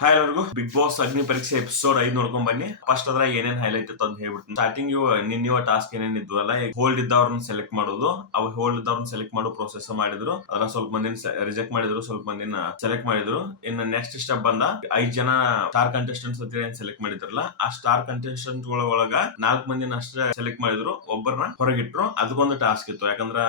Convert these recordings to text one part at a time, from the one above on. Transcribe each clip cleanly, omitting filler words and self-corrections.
Hi ಎಲ್ಲರಿಗೂ big boss ಅಗ್ನಿ ಪರೀಕ್ಷೆ ಎಪಿಸೋಡ್ 5 ನೋಡ್ಕೊಂಡ್ ಬನ್ನಿ. ಫಸ್ಟ್ ಅದ್ರಾಗ ಏನೇನ್ ಹೈಲೈಟ್ ಇತ್ತು ಅಂತ ಹೇಳ್ಬಿಡ್ತೀನಿ. ಸ್ಟಾರ್ಟಿಂಗ್ ನಿನ್ನೆ ಟಾಸ್ಕ್ ಏನೇನ್ ಇದ್ವಲ್ಲ, ಹೋಲ್ಡ್ ಇದ್ದವ್ರನ್ನ ಸೆಲೆಕ್ಟ್ ಮಾಡೋದು, ಅವ್ ಹೋಲ್ಡ್ ಇದ್ದವ್ರನ್ನ ಸೆಲೆಕ್ಟ್ ಮಾಡೋ ಪ್ರೊಸೆಸ್ ಮಾಡಿದ್ರು. ಅದ್ರ ಸ್ವಲ್ಪ ಮಂದಿನ ರಿಜೆಕ್ಟ್ ಮಾಡಿದ್ರು, ಸ್ವಲ್ಪ ಮಂದಿನ ಸೆಲೆಕ್ಟ್ ಮಾಡಿದ್ರು. ಇನ್ನು ನೆಕ್ಸ್ಟ್ ಸ್ಟೆಪ್ ಬಂದ 5 ಜನ ಸ್ಟಾರ್ ಕಂಟೆಸ್ಟೆಂಟ್ಸ್ ಅಂತ ಏನ್ ಸೆಲೆಕ್ಟ್ ಮಾಡಿದ್ರಲ್ಲ, ಆ ಸ್ಟಾರ್ ಕಂಟೆಸ್ಟೆಂಟ್ ಒಳಗ 4 ಮಂದಿನ ಅಷ್ಟೇ ಸೆಲೆಕ್ಟ್ ಮಾಡಿದ್ರು, ಒಬ್ಬರನ್ನ ಹೊರಗಿಟ್ರು. ಅದಕ್ಕೊಂದು ಟಾಸ್ಕ್ ಇತ್ತು. ಯಾಕಂದ್ರ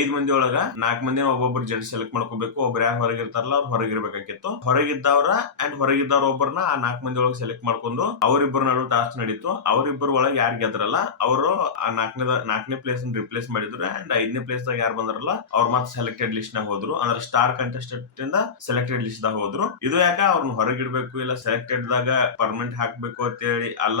5 ಮಂದಿ ಒಳಗ 4 ಮಂದಿನ ಒಬ್ಬೊಬ್ರು ಜಡ್ಜ್ ಸೆಲೆಕ್ಟ್ ಮಾಡ್ಕೋಬೇಕು. ಒಬ್ರು ಯಾರು ಹೊರಗಿರ್ತಾರಲ್ಲ ಅವ್ರು ಹೊರಗಿರ್ಬೇಕಾಗಿತ್ತು. ಹೊರಗಿದ್ದವ್ರ ಅಂಡ್ ಹೊರಗಿದ್ದವ್ರ ಒಬ್ಬರನ್ನ ಆ 4 ಮಂದಿ ಒಳಗೆ ಸೆಲೆಕ್ಟ್ ಮಾಡ್ಕೊಂಡು ಅವರಿಬ್ಬರ ನಡುವೆ ಟಾಸ್ಕ್ ನಡೀತು. ಅವರಿಬ್ಬರ ಒಳಗೆ ಯಾರು ಗೆದ್ರಲ್ಲ ಅವರು ಆ ನಾಲ್ಕನೇ ಪ್ಲೇಸ್ ರಿಪ್ಲೇಸ್ ಮಾಡಿದ್ರು. ಅಂಡ್ 5ನೇ ಪ್ಲೇಸ್ ದಾಗ ಯಾರು ಬಂದ್ರಲ್ಲ ಅವ್ರು ಮತ್ತೆ ಸೆಲೆಕ್ಟೆಡ್ ಲಿಸ್ಟ್ ನಾಗ ಹೋದ್ರು. ಅಂದ್ರೆ ಸ್ಟಾರ್ ಕಂಟೆಸ್ಟೆಂಟ್ ಇಂದ ಸೆಲೆಕ್ಟೆಡ್ ಲಿಸ್ಟ್ ದಾಗ ಹೋದ್ರು. ಇದು ಯಾಕ ಅವ್ರನ್ನ ಹೊರಗಿಡ್ಬೇಕು ಇಲ್ಲ ಸೆಲೆಕ್ಟೆಡ್ ದಾಗ ಪರ್ಮನೆಂಟ್ ಹಾಕ್ಬೇಕು ಅಂತ ಹೇಳಿ ಅಲ್ಲ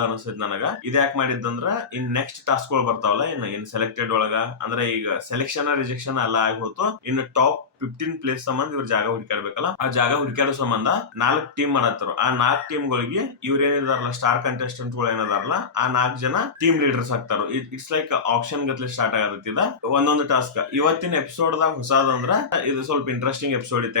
ಅನಿಸ್ತದ ನನಗ. ಇದು ಯಾಕೆ ಮಾಡಿದ್ದಂದ್ರ ಇನ್ ನೆಕ್ಸ್ಟ್ ಟಾಸ್ಕ್ ಗಳು ಬರ್ತಾವಲ್ಲ, ಇನ್ ಸೆಲೆಕ್ಟೆಡ್ ಒಳಗ ಅಂದ್ರೆ ಈಗ ಸೆಲೆಕ್ಷನ್ ರಿಜೆಕ್ಷನ್ ಎಲ್ಲ ಆಗಿ ಹೋತು. ಇನ್ನು ಟಾಪ್ 15 ಪ್ಲೇಸ್ ಸಂಬಂಧ ಇವ್ರ ಜಾಗ ಹುಡುಕಾಡ್ಬೇಕಲ್ಲ, ಆ ಜಾಗ ಹುಡುಕಾಡೋ ಸಂಬಂಧ 4 ಟೀಮ್ ಮಾಡತ್ತಾರ. ಆ 4 ಟೀಮ್ ಗಳಿಗೆ ಇವ್ರ ಏನಿದಾರಲ್ಲ ಸ್ಟಾರ್ ಕಂಟೆಸ್ಟೆಂಟ್ ಗಳು ಏನದಾರಲ್ಲ ಆ 4 ಜನ ಟೀಮ್ ಲೀಡರ್ಸ್ ಆಗ್ತಾರ. ಇಟ್ಸ್ ಲೈಕ್ ಆಪ್ಷನ್ ಗತ್ಲೆ ಸ್ಟಾರ್ಟ್ ಆಗತ್ತಿದ ಒಂದೊಂದು ಟಾಸ್ಕ್. ಇವತ್ತಿನ ಎಪಿಸೋಡ್ ದಾಗ ಹೊಸದಂದ್ರ ಇದು ಸ್ವಲ್ಪ ಇಂಟ್ರೆಸ್ಟಿಂಗ್ ಎಪಿಸೋಡ್ ಇತ್ತು.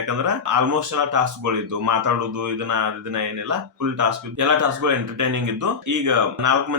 ಯಾಕಂದ್ರ ಆಲ್ಮೋಸ್ಟ್ ಎಲ್ಲ ಟಾಸ್ಕ್ ಗಳು ಇದ್ದು, ಮಾತಾಡೋದು ಇದನ್ನ ಏನಿಲ್ಲ, ಫುಲ್ ಟಾಸ್ಕ್ ಇದ್ದು. ಎಲ್ಲ ಟಾಸ್ಕ್ ಗಳು ಎಂಟರ್ಟೈನಿಂಗ್ ಇದ್ದು. ಈಗ 4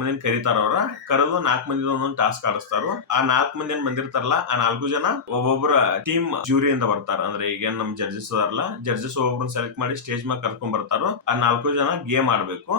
ಮಂದಿ ಕರೀತಾರ. ಅವ್ರ ಕರೆದು 4 ಮಂದಿ ಒಂದೊಂದು ಟಾಸ್ಕ್ ಆಡಿಸ್ತಾರ. ಆ 4 ಮಂದಿ ಬಂದಿರ್ತಾರಲ್ಲ ಆ 4 ಜನ ಒಬ್ಬೊಬ್ಬರ ಟೀಮ್ ಜೂರಿ ಇಂದ ಬರ್ತಾರ. ಅಂದ್ರೆ ಈಗ ನಮ್ ಜಡ್ಜಸ್ ಅದಾರಲ್ಲ, ಜಡ್ಜಸ್ ಒಬ್ಬೊಬ್ರನ್ನ ಸೆಲೆಕ್ಟ್ ಮಾಡಿ ಸ್ಟೇಜ್ ಮ್ಯಾಗ ಕರ್ಕೊಂಡ್ ಬರ್ತಾರೋ. ಆ 4 ಜನ ಗೇಮ್ ಆಡ್ಬೇಕು.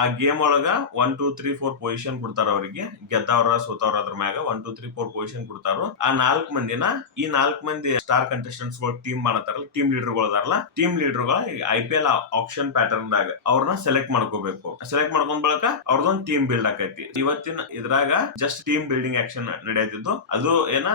ಆ ಗೇಮ್ ಒಳಗ 1 2 3 4 ಪೊಸಿಷನ್ ಕೊಡ್ತಾರ ಅವ್ರಿಗೆ. ಗೆದ್ದವ್ರ ಸೋತವ್ರ ಅದ್ರ ಮ್ಯಾಗ 1 2 3 4 ಪೊಸಿಷನ್ ಕೊಡ್ತಾರ. ಆ 4 ಮಂದಿನ ಈ 4 ಮಂದಿ ಸ್ಟಾರ್ ಕಂಟೆಸ್ಟೆಂಟ್ಸ್ ಗಳು ಟೀಮ್ ಮಾಡತಾರಲ್ಲ, ಟೀಮ್ ಲೀಡರ್ ಗಳು ಅದಾರಲ್ಲ, ಟೀಮ್ ಲೀಡರ್ ಗಳ IPL ಆಪ್ಷನ್ ಪ್ಯಾಟರ್ನ್ ದಾಗ ಅವ್ರನ್ನ ಸೆಲೆಕ್ಟ್ ಮಾಡ್ಕೋಬೇಕು. ಸೆಲೆಕ್ಟ್ ಮಾಡ್ಕೊಂಡ್ ಬಳಕ ಅವ್ರದೊಂದ್ ಟೀಮ್ ಬಿಲ್ಡ್ ಆಕೈತಿ. ಇವತ್ತಿನ ಇದ್ರಾಗ ಜಸ್ಟ್ ಟೀಮ್ ಬಿಲ್ಡಿಂಗ್ ಆಕ್ಷನ್ ನಡೆಯತಿದ್ದು. ಅದು ಏನ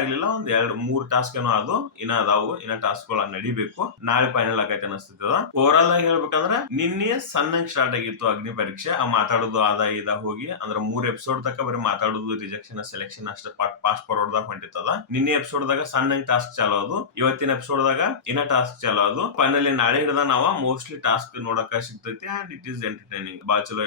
ಆಗ್ಲಿಲ್ಲ, ಒಂದ್ 2-3 ಟಾಸ್ಕ್ ಏನೋ ಅದು ಇನ್ನ ಅದಾವು. ಇನ್ನ ಟಾಸ್ಕ್ ಗಳು ನಡಿಬೇಕು. ನಾಳೆ ಫೈನಲ್ ಆಗೈತೆ ಅನಿಸ್ತದ. ಓವರ್ ಆಲ್ ಆಗಿ ಹೇಳ್ಬೇಕಂದ್ರ ನಿನ್ನೆ ಸಣ್ಣಂಗ್ ಸ್ಟಾರ್ಟ್ ಆಗಿತ್ತು ಅಗ್ನಿ ಪರೀಕ್ಷೆ. ಆ ಮಾತಾಡೋದು ಇದ ಹೋಗಿ ಅಂದ್ರೆ 3 ಎಪಿಸೋಡ್ ತಕ್ಕ ಬರೀ ಮಾತಾಡೋದು, ರಿಜೆಕ್ಷನ್, ಸೆಲೆಕ್ಷನ್ ಅಷ್ಟೇ ಪಾಸ್ಟ್ ಫಾರ್ವರ್ಡ್ ದಾಗ ಹೊಂಟಿತ್ತದ. ನಿನ್ನೆ ಎಪಿಸೋಡ್ ದಾಗ ಸಣ್ಣ ಟಾಸ್ಕ್ ಚಾಲೋ ಅದು. ಇವತ್ತಿನ ಎಪಿಸೋಡ್ ದಾಗ ಇನ್ನ ಟಾಸ್ಕ್ ಚಾಲೋ ಅದು. ಫೈನಲಿ ನಾಳೆ ಹಿಡಿದ ನಾವ ಮೋಸ್ಟ್ಲಿ ಟಾಸ್ಕ್ ನೋಡಕ ಸಿಗ್ತೈತಿ. And it is entertaining. ಬಾಳ ಚಲೋ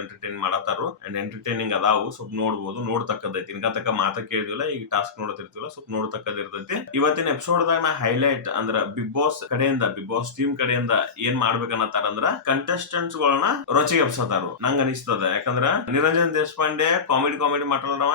ಎಂಟರ್ಟೈನ್ ಮಾಡತಾರು. ಅಂಡ್ ಎಂಟರ್ಟೈನಿಂಗ್ ಅದಾವು. ಸ್ವಲ್ಪ ನೋಡ್ಬೋದು, ನೋಡ್ತಕ್ಕದೈತಿ. ಇನ್ಕ ತಕ್ಕ ಮಾತ ಕೇಳಿದಿಲ್ಲ, ಈಗ ಟಾಸ್ಕ್ ನೋಡತಿರ್ತಿಲ್ಲ, ಸ್ವಲ್ಪ ನೋಡ್ತಕ್ಕದ ಇರ್ತೈತಿ. ಇವತ್ತಿನ ಎಪಿಸೋಡ್ ದಾಗ ನಾ ಹೈಲೈಟ್ ಅಂದ್ರ ಬಿಗ್ ಬಾಸ್ ಕಡೆಯಿಂದ, ಬಿಗ್ ಬಾಸ್ ಟೀಮ್ ಕಡೆಯಿಂದ ಏನ್ ಮಾಡ್ಬೇಕನ್ನತ್ತಾರ ಅಂದ್ರ ಕಂಟೆಸ್ಟೆಂಟ್ಸ್ ಗಳನ್ನ ರೋಚಿಗೆ ಎಬ್ಸತಾರು ನಂಗ ಅನಿಸ್ತದ. ಯಾಕಂದ್ರ ನಿರಂಜನ್ ದೇಶಪಾಂಡೆ ಕಾಮಿಡಿ ಮಾತಾಡೋಣ,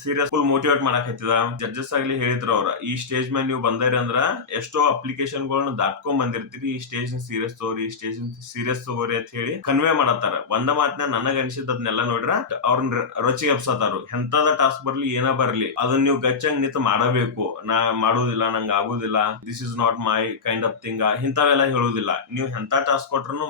ಸೀರಿಯಸ್ ಫುಲ್ ಮೋಟಿವೇಟ್ ಮಾಡಕ್ ಹತ್ತಿದ. ಜಡ್ಜಸ್ ಆಗ್ಲಿ ಹೇಳಿದ್ರು ಅವ್ರ, ಈ ಸ್ಟೇಜ್ ಮೇಲೆ ನೀವು ಬಂದಿರಿ ಅಂದ್ರ ಎಷ್ಟೋ ಅಪ್ಲಿಕೇಶನ್ ಗಳನ್ನ ದಾಟ್ಕೊಂಡ್ ಬಂದಿರ್ತೀರಿ. ಈ ಸ್ಟೇಜ್ ಸೀರಿಯಸ್ ತಗೋರಿ, ಈ ಸ್ಟೇಜ್ ಸೀರಿಯಸ್ ತಗೋರಿ ಅಂತ ಹೇಳಿ ಕನ್ವೆ ಮಾಡತ್ತಾರ. ಒಂದ ಮಾತನ್ನ ನನಗ ಅನಿಸಿದ ಅದನ್ನೆಲ್ಲ ನೋಡ್ರ ಅವ್ರನ್ನ ರೋಚಿಗೆ ಎಬ್ಸತಾರು. ಎಂತದ ಟಾಸ್ಕ್ ಬರ್ಲಿ ಏನ ಬರ್ಲಿ ಅದನ್ನ ನೀವು ಗಚ್ಚಂಗ್ ನಿಂತು ಮಾಡಬೇಕು. ನಾ ಮಾಡುದಿಲ್ಲ, ನಂಗ ಆಗುದಿಲ್ಲ, this is not my kind of thing, ಇಂಥವೆಲ್ಲ ಹೇಳುದಿಲ್ಲ. ನೀವು ಎಂತ ಟಾಸ್ಕ್ ಕೊಟ್ರು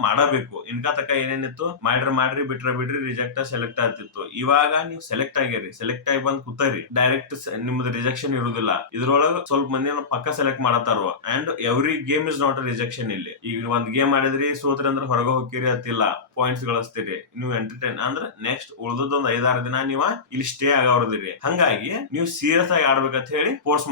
ಮಾಡಬೇಕು. ಇನ್ಕ ತಕ್ಕ ಏನೇನಿತ್ತು ಮಾಡ್ರಿ ಬಿಟ್ರಿ ರಿಜೆಕ್ಟ್ ಸೆಲೆಕ್ಟ್ ಆಗ್ತಿತ್ತು. ಇವಾಗ ನೀವು ಸೆಲೆಕ್ಟ್ ಆಗ್ಯಾರಿ, ಸೆಲೆಕ್ಟ್ ಆಗಿ ಬಂದ್ ಕೂತರಿ, ಡೈರೆಕ್ಟ್ ನಿಮ್ದು ರಿಜೆಕ್ಷನ್ ಇರುದಿಲ್ಲ. ಇದ್ರೊಳಗ ಸ್ವಲ್ಪ ಮಂದಿ ಪಕ್ಕ ಸೆಲೆಕ್ಟ್ ಮಾಡತಾರ. And every game is not a rejection. ಇಲ್ಲಿ ಈಗ ಒಂದ್ ಗೇಮ್ ಮಾಡಿದ್ರಿ, ಸೋತ್ರಿ ಅಂದ್ರೆ ಹೊರಗ ಹೋಗಿರಿ ಅತ್ತಿಲ್ಲ, ಪಾಯಿಂಟ್ಸ್ ಗಳಿಸ್ತೀರಿ. ನೀವು ಎಂಟರ್ಟೈನ್ ಅಂದ್ರೆ ನೆಕ್ಸ್ಟ್ ಉಳ್ದೊಂದ್ 5-6 ದಿನ ನೀವ ಇಲ್ಲಿ ಸ್ಟೇ ಆಗವ್ರದಿರಿ. ಹಂಗಾಗಿ ನೀವು ಸೀರಿಯಸ್ ಆಗಿ ಆಡ್ಬೇಕಂತ ಹೇಳಿ ಫೋರ್ಸ್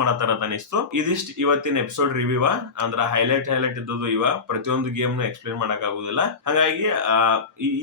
ಮಾಡತ್ತಾರ ಅನಿಸ್ತು. ಇದಿಷ್ಟು ಇವತ್ತಿನ ಎಪಿಸೋಡ್ ರಿವ್ಯೂ. ಅಂದ್ರ ಹೈಲೈಟ್ ಇದ್ದದ್ದು ಇವ. ಪ್ರತಿಯೊಂದು ಗೇಮ್ ನು ಎಕ್ಸ್ಪ್ಲೇನ್ ಮಾಡಕ್ ಆಗುದಿಲ್ಲ. ಹಾಗಾಗಿ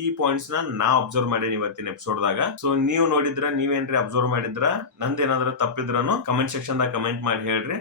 ಈ ಪಾಯಿಂಟ್ಸ್ ನಾ ಅಬ್ಸರ್ವ್ ಮಾಡೇನಿ ಇವತ್ತಿನ ಎಪಿಸೋಡ್ ದಾಗ. ಸೊ ನೀವು ನೋಡಿದ್ರ, ನೀವೇನ್ರಿ ಅಬ್ಸರ್ವ್ ಮಾಡಿದ್ರ, ನಂದೇನಾದ್ರೂ ತಪ್ಪಿದ್ರನು ಕಮೆಂಟ್ ಸೆಕ್ಷನ್ ದಾಗ ಕಮೆಂಟ್ ಮಾಡಿ ಹೇಳ್ರಿ.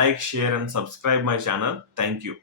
Like, share and subscribe my channel. Thank you.